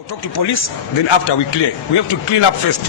I'll talk to police, then after we clear. We have to clean up first.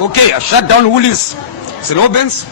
Okay, I shut down Woolies. St. Albans,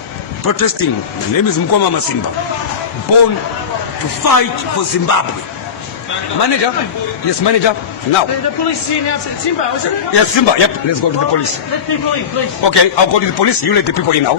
protesting. My name is Mkoma Masimba. Born to fight for Zimbabwe. Manager? Yes, manager. Now. The police is now at Simba, isn't it? Yes, Simba. Yep, let's go to the police. Let people in, please. Okay, I'll go to the police. You let the people in now.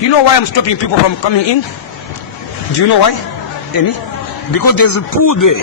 You know why I'm stopping people from coming in? Do you know why? Any? Because there's a pool there,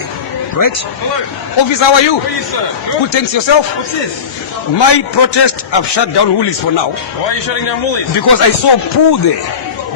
right? Hello. Officer, how are you? How are you, sir? Good? Good, thanks yourself. What's this? My protest, I've shut down Woolies for now Why are you shutting down Woolies? because I saw a pool there.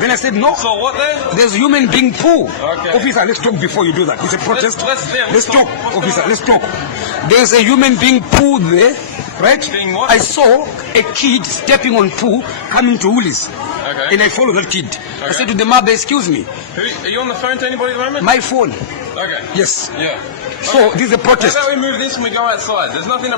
Then I said, no, So what then? there's a human being pool. Okay. Officer, let's talk before you do that. It's a protest. Let's talk, what's officer, going on? let's talk. There's a human being pool there, right? Being what? I saw a kid stepping on pool coming to Woolies. Okay. And I followed that kid. I Okay. said to the mother, excuse me, Are you on the phone to anybody at the moment? my phone. Okay. Yes. Yeah. So this is a How protest. about we move this and we go outside? There's nothing to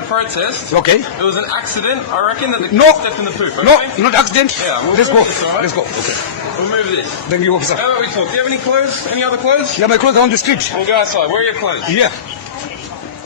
protest. Okay. It was an accident. I reckon that the No. kid stepped in the poop. No, Okay? not accident. Yeah, we'll Let's move go. this, all right? Let's go. Okay. We'll move this. Thank you, officer. How about we talk? Do you have any clothes? Any other clothes? Yeah, my clothes are on the street. We'll go outside. Where are your clothes? Yeah.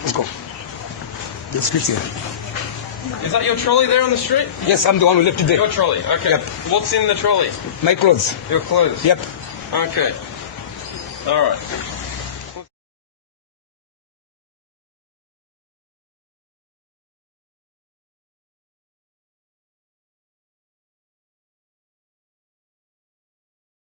Let's go. The street's here. Is that your trolley there on the street? Yes, I'm the one who left it there. Your trolley. Okay. Yep. What's in the trolley? My clothes. Your clothes. Yep. Okay. All right.